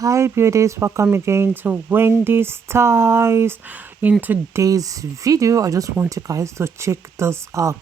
Hi beauties, welcome again to Wendy Styles. In today's video I just want you guys to check this out.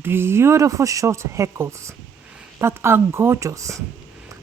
Beautiful short haircuts that are gorgeous.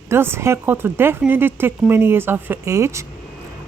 This haircut will definitely take many years off your age,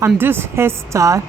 and this hairstyle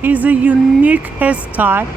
is a unique hairstyle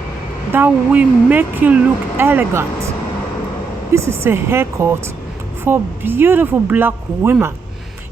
that will make you look elegant. This is a haircut for beautiful black women.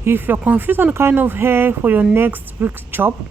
If you're confused on the kind of hair for your next wig chop,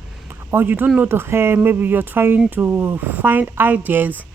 or you don't know the hair, maybe you're trying to find ideas,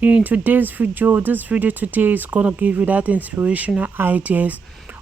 in today's video, this video today is gonna give you that inspirational ideas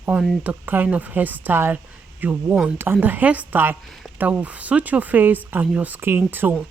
on the kind of hairstyle you want and the hairstyle that will suit your face and your skin tone.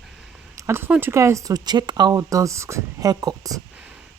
I just want you guys to check out those haircuts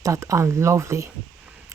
that are lovely.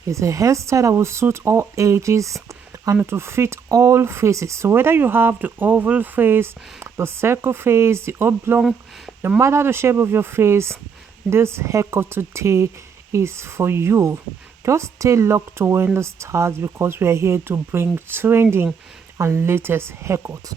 It's a hairstyle that will suit all ages and it will fit all faces. So whether you have the oval face, the circle face, the oblong, no matter the shape of your face, this haircut today is for you. Just stay locked to when the stars, because we are here to bring trending and latest haircuts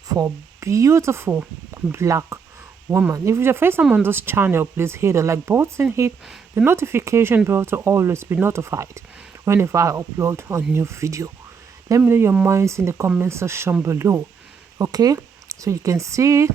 for beautiful black women. If it's your first time on this channel, please hit the like button, hit the notification bell to always be notified whenever I upload a new video. Let me know your minds in the comment section below. Okay, so you can see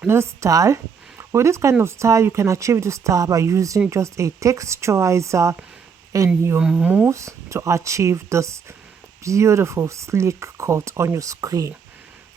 the style. With this kind of style, you can achieve the style by using just a texturizer and your mousse to achieve this beautiful sleek cut on your screen.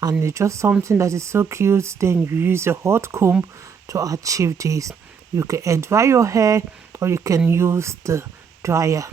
And it's just something that is so cute. Then you use a hot comb to achieve this. You can air dry your hair or you can use the dryer,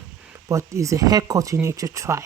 but it's a haircut you need to try.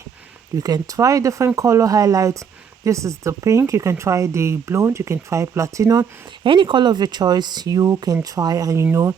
You can try different color highlights. This is the pink. You can try the blonde. You can try platinum. Any color of your choice you can try, and you know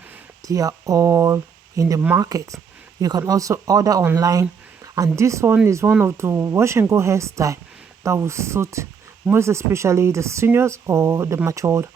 they are all in the market. You can also order online, and this one is one of the wash and go hairstyle that will suit most especially the seniors or the matured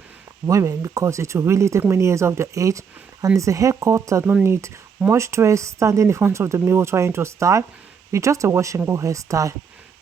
women, because it will really take many years of their age, and it's a haircut that don't need much stress standing in front of the mirror trying to style. It's just a wash and go hairstyle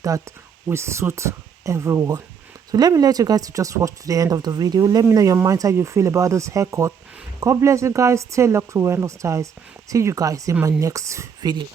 that will suit everyone. So let me let you guys to just watch to the end of the video. Let me know your mind, how you feel about this haircut. God bless you guys. Stay locked to Wendy Styles. See you guys in my next video.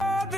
I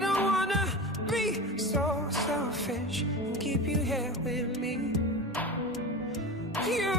don't wanna be so selfish and keep you here with me. You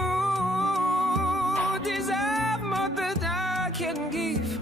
deserve more than I can give.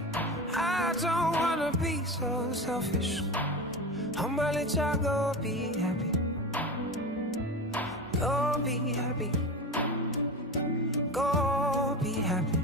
I don't wanna be so selfish. I'ma let y'all go be happy. Go be happy. Go be happy.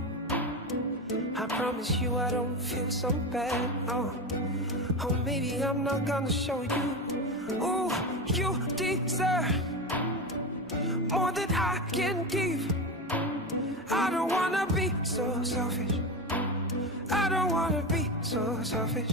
I promise you I don't feel so bad. Oh, maybe I'm not gonna show you. Oh, you deserve more than I can give. I don't wanna be so selfish. I don't wanna be so selfish.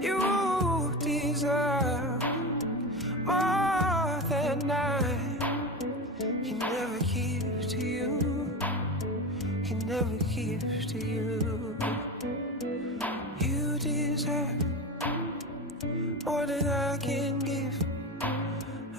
You deserve more than I can never give to you. Can never give to you. You deserve more than I can give.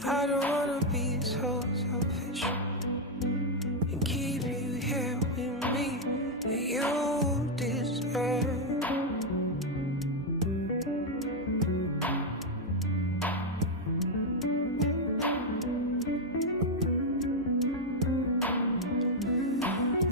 I don't wanna be so selfish and keep you here with me. You deserve.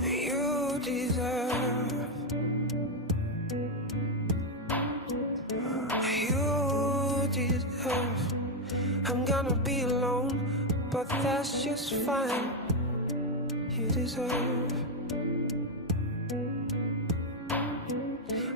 You deserve. You deserve. I'm gonna be alone, but that's just fine. You deserve.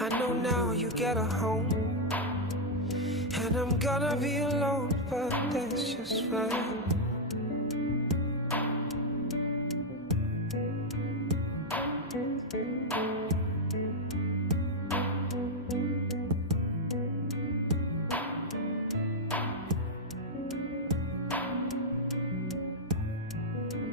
I know now you get a home, and I'm gonna be alone, but that's just fine.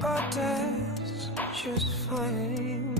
But that's just fine.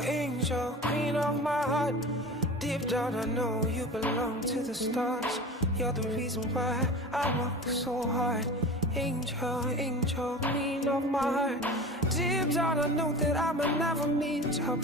angel, queen of my heart. Deep down I know you belong to the stars. You're the reason why I work so hard. Angel, angel, queen of my heart. Deep down I know that I might never meet up,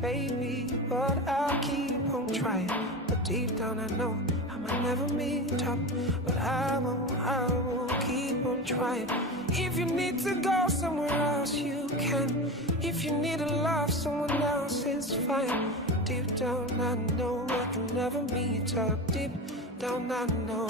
baby, but I'll keep on trying. But deep down I know I might never meet up, but I will keep on trying. If you need to go somewhere else, you can. If you need to love someone else, it's fine. Deep down I know I can never meet up. Deep down I know.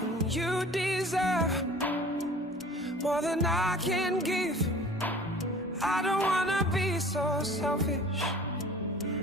And you deserve more than I can give. I don't wanna be so selfish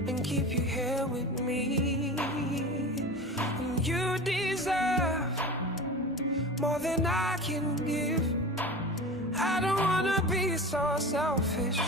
and keep you here with me. And you deserve more than I can give. I don't wanna be so selfish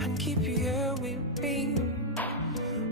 and keep you here with me.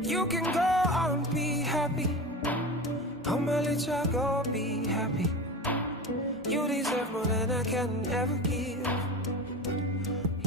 You can go on, be happy. I'ma let you go, be happy. You deserve more than I can ever give.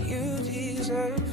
You deserve.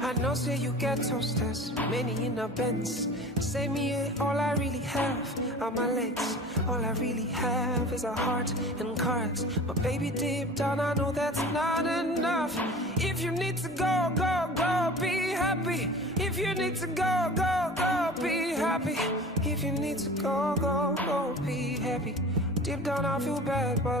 I know, say you get toasters, many in a Benz. Say me, all I really have are my legs. All I really have is a heart and cards. But baby, deep down I know that's not enough. If you need to go, go, go, be happy. If you need to go, go, go, be happy. If you need to go, go, go, be happy. Deep down I feel bad, but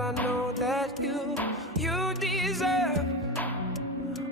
I know that you deserve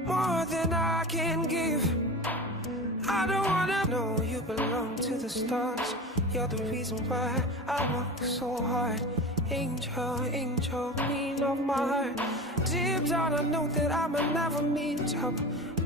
more than I can give. I don't wanna know you belong to the stars. You're the reason why I work so hard. Angel, angel, queen of my heart. Deep down I know that I might never meet up,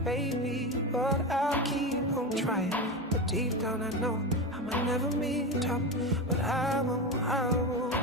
baby, but I'll keep on trying. But deep down I know I might never meet up, but I will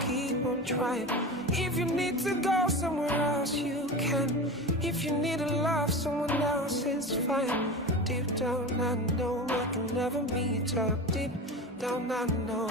keep on trying. If you need to go somewhere else, you can. If you need to love someone else, it's fine. Deep down I know I can never meet up. Deep down I know.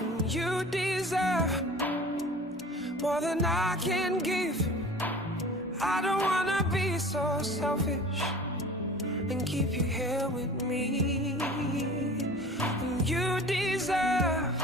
And you deserve more than I can give. I don't wanna be so selfish and keep you here with me. And you deserve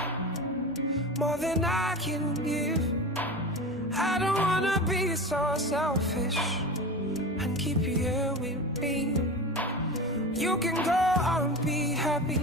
more than I can give. I don't wanna be so selfish and keep you here with me. You can go on, be happy.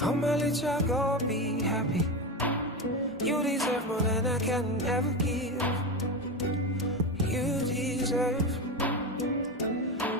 I'ma let you go, be happy. You deserve more than I can ever give. You deserve.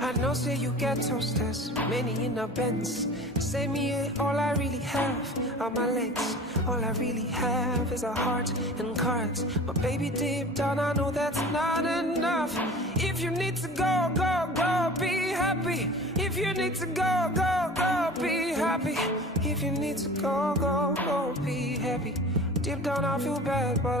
I know, say you get toasters, many in a Benz. Say me, all I really have are my legs. All I really have is a heart and cards. But baby, deep down I know that's not enough. If you need to go, go, go, be happy. If you need to go, go, go, be happy. If you need to go, go, go, be happy. Deep down I feel bad, but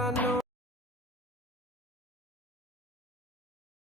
I know